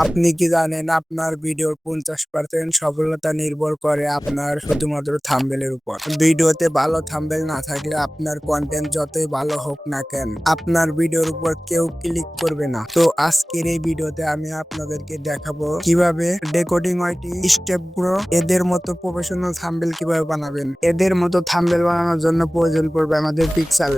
আপনি কি জানেন আপনার ভিডিওর 50% সফলতা নির্ভর করে আপনার শুধুমাত্র থাম্বনেলের উপর। ভিডিওতে ভালো থাম্বনেল না থাকলে আপনার কন্টেন্ট যতই ভালো হোক না কেন, আপনার ভিডিওর উপর কেউ ক্লিক করবে না। তো আজকের এই ভিডিওতে আমি আপনাদেরকে দেখাবো কিভাবে ডেকোডিং ওয়াইটি স্টেপ গুলো এদের মতো প্রফেশনাল থাম্বনেল কিভাবে বানাবেন। এদের মতো থাম্বনেল বানানোর জন্য প্রয়োজন পড়বে আমাদের পিক্সেল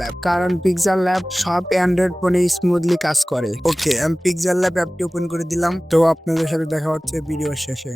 ল্যাব, কারণ পিক্সেল ল্যাব সব অ্যান্ড্রয়েড ফোনে স্মুথলি কাজ করে। ওকে, আমি পিক্সেল ল্যাব অ্যাপটি ওপেন করে দিলাম। তো আপনাদের সাথে দেখা হচ্ছে ভিডিও শেষে।